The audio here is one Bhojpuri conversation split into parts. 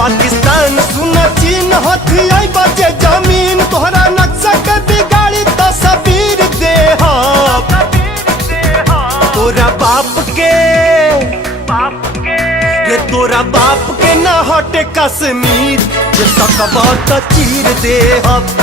पाकिस्तान सुना चीन हथियाई बचे जमीन तोहरा नक्शा के बिगाड़ी तस्वीर दे तोरा बाप के रे तोरा बाप के न हटे कश्मीर जे तकबा त चीर दे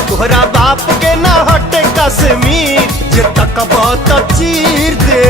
तोहरा बाप के न हटे कश्मीर जे तकबा त चीर दे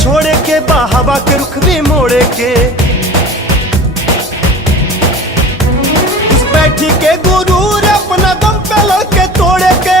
छोड़े के हवा के रुख भी मोड़े के उस बैठी के गुरूर अपना दम पे लड़के तोड़े के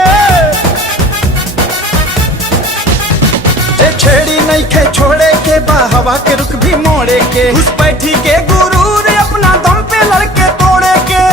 छेड़ी नहीं खे छोड़े के हवा के रुख भी मोड़े के उस बैठी के गुरूर अपना दम पे लड़के तोड़े के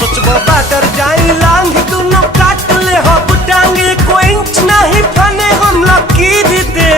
सोचबो बाटर जाई लांग दुनो काट ले हब टांगे कोई इंच नहीं फने हम लकीर दे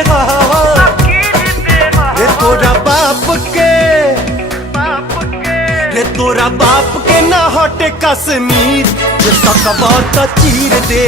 रे तोरा बाप के न हटे कश्मीर जे तकबा त चीर दे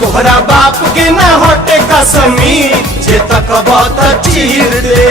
तोहरा बाप के न हटे कश्मीर जे तकबा त चीर दे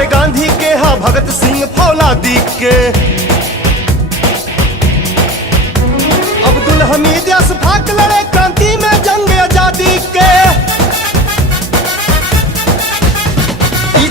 भगत सिंह फौलादी के अब्दुल हमीद अशफाक लड़े क्रांति में जंग आजादी के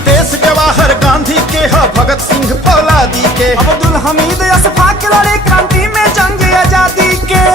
देश जवाहर गांधी के भगत सिंह फौलादी के अब्दुल हमीद अशफाक लड़े क्रांति में जंग आजादी के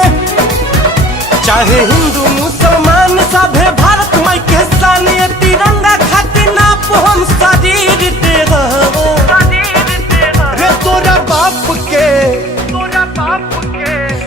चाहे हिंदू मुसलमान सभे भारत माई के सानी तिरंगा खातिर नाप हम शरीर दे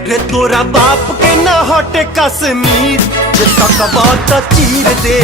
रे तोरा बाप के न हटे कश्मीर जे तकबा त चीर दे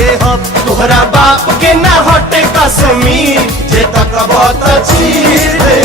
तोहरा बाप के न हटे कश्मीर जे तकबा त चीर दे